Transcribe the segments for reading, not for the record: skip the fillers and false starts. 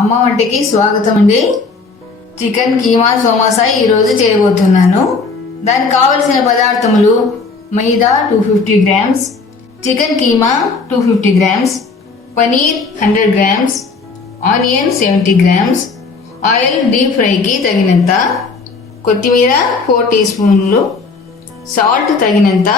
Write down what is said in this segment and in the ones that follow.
అమ్మ వంటకి స్వాగతం అండి. చికెన్ కీమా సమోసా ఈరోజు చేయబోతున్నాను. దానికి కావలసిన పదార్థములు: మైదా 250 grams, chicken keema 250 grams, paneer 100 grams, onion 70 grams, oil deep ఫ్రైకి తగినంత, కొత్తిమీర 4 టీ స్పూన్లు, సాల్ట్ తగినంత,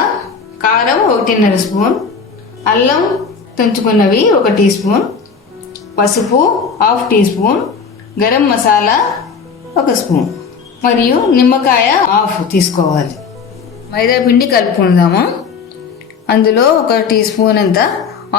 కారం 1.5 స్పూన్, అల్లం తుంచుకున్నవి 1 టీ స్పూన్, పసుపు 1/2 teaspoon, garam masala 1 spoon మరియు నిమ్మకాయ 1/2 తీసుకోవాలి. మైదా పిండి కలుపుకుందాము. అందులో 1 టీ స్పూన్ అంత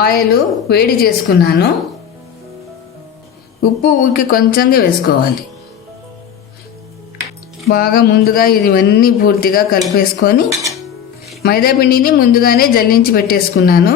ఆయిల్ వేడి చేసుకున్నాను. ఉప్పు ఊరికి కొంచెంగా వేసుకోవాలి. బాగా ముందుగా ఇవన్నీ పూర్తిగా కలిపేసుకొని మైదా పిండిని ముందుగానే జల్లించి పెట్టేసుకున్నాను.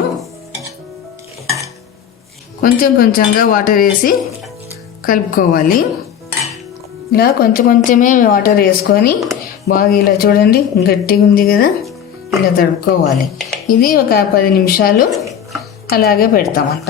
కొంచెం కొంచెంగా వాటర్ వేసి కలుపుకోవాలి. ఇలా కొంచెం కొంచెమే వాటర్ వేసుకొని బాగా ఇలా చూడండి, గట్టిగా ఉంది కదా, ఇలా తడుపుకోవాలి. ఇది ఒక 10 నిమిషాలు అలాగే పెడతామంట.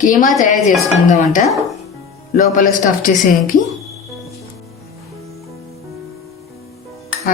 కీమా తయారు చేసుకుందామంట. లోపల స్టఫ్ చేసేకి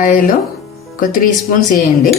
ఆయిల్ 1 3 స్పూన్స్ వేయండి.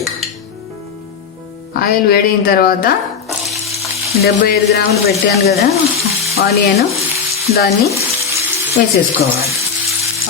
ఆయిల్ వేడైన తర్వాత 75 గ్రాములు పెట్టాను కదా ఆనియన్, దాన్ని వేసేసుకోవాలి.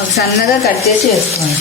ఒక సన్నగా కట్ చేసి వేసుకోవాలి.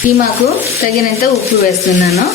కీమాకు తగినంత ఉప్పు వేస్తున్నాను.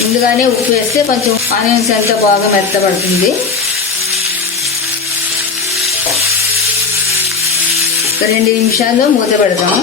ముందుగానే ఉప్పు వేస్తే కొంచెం ఆనియన్స్ అంతా బాగా మెత్తబడుతుంది. 2 నిమిషాల్లో మూత పెడతాం.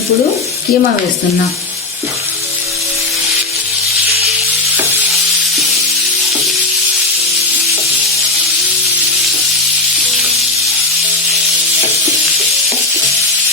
ఇప్పుడు కీమా వేస్తున్నాం.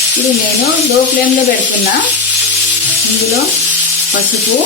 ఇప్పుడు నేను లో ఫ్లేమ్లో పెడుతున్నా. ఇందులో పసుపు,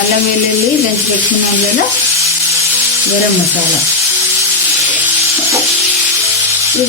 అల్లం వెల్లుల్లి దంచి పెట్టుకున్నాం కదా, గరం మసాలా,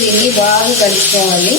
దీన్ని బాగా కలుపుకోవాలి.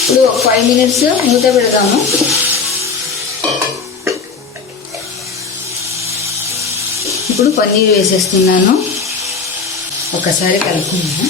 ఇప్పుడు ఒక 5 మినిట్స్ మూత పెడదాము. ఇప్పుడు పన్నీర్ వేసేస్తున్నాను. ఒకసారి కలుపుకున్నాను.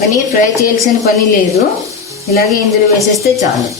పనీర్ ఫ్రై చేయాల్సిన పని లేదు, ఇలాగే ఇందులో వేసేస్తే చాలు.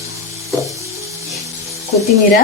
కొత్తిమీర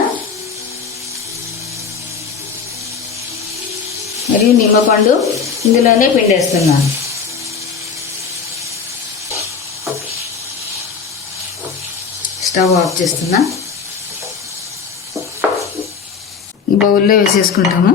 మరియు నిమ్మపండు ఇందులోనే పిండేస్తున్నాను. స్టవ్ ఆఫ్ చేస్తున్నా. ఈ బౌల్లో వేసేసుకుంటాము.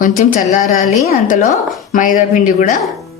కొంచెం చల్లారాలి, అంతలో మైదా పిండి కూడా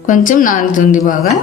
కొంచెం నానుతుంది బాగా.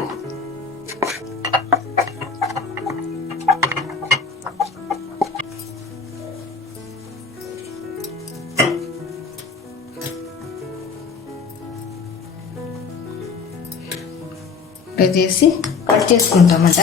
చేసి కట్ చేసుకుంటామట.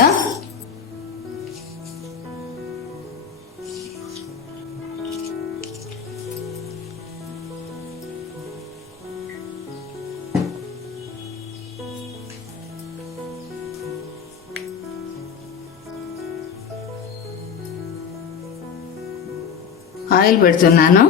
ఆయిల్ పెడుతున్నాను.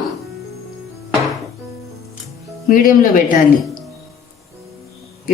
మీడియంలో పెట్టాలి,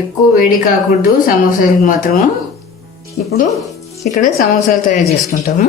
ఎక్కువ వేడి కాకూడదు సమోసాలకు మాత్రము. ఇప్పుడు ఇక్కడ సమోసాలు తయారు చేసుకుంటాము.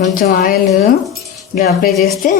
కొంచెం ఆయిల్ ఇలా అప్లై చేస్తే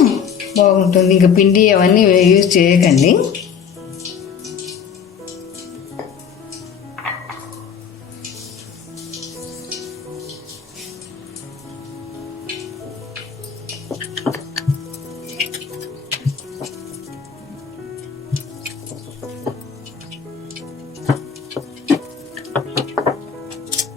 బాగుంటుంది. ఇంకా పిండి అవన్నీ యూజ్ చేయకండి.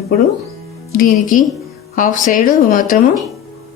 ఇప్పుడు దీనికి హాఫ్ సైడ్ మాత్రము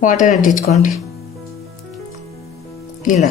వాటర్ అంటించుకోండి. ఇలా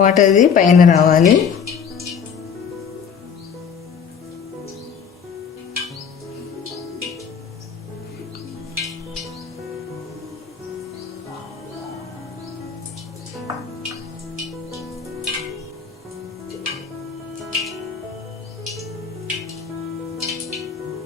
వాటర్ది పైన రావాలి.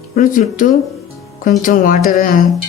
ఇప్పుడు చుట్టూ కొంచెం వాటర్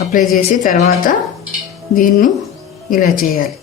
అప్లై చేసి తర్వాత దీన్ని ఇలా చేయాలి.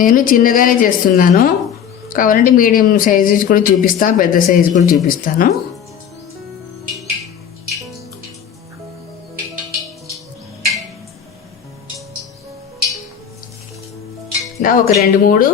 నేను చిన్నగానే చేస్తున్నాను, కావాలంటే మీడియం సైజు కూడా చూపిస్తాను, పెద్ద సైజు కూడా చూపిస్తాను. ఇలా ఒక 2-3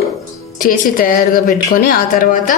చేసి తయారుగా పెట్టుకొని ఆ తర్వాత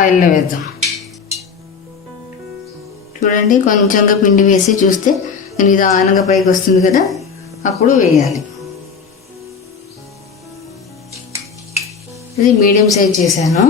ఆయిల్లో వేద్దాం. చూడండి, కొంచెంగా పిండి వేసి చూస్తే నిదానంగా పైకి వస్తుంది కదా, అప్పుడు వేయాలి. ఇది మీడియం సైజ్ చేశాను.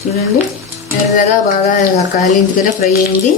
చూడండి, ఎర్రగా బాగా కాలింది కదా, ఫ్రై అయింది.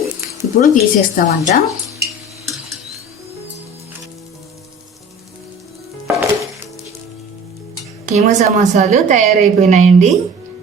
ఇప్పుడు తీసేస్తామంట. కీమా సమోసాలు తయారైపోయినాయండి.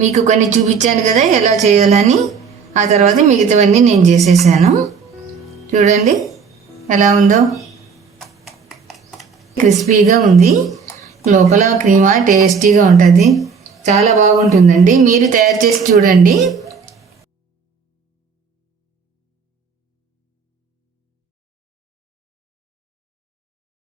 మీకు కొన్ని చూపించాను కదా ఎలా చేయాలని. ఆ తర్వాత మిగతావన్నీ నేను చేసేసాను. చూడండి ఎలా ఉందో, క్రిస్పీగా ఉంది, లోపల క్రీమా టేస్టీగా ఉంటుంది, చాలా బాగుంటుందండి. మీరు తయారు చేసి చూడండి.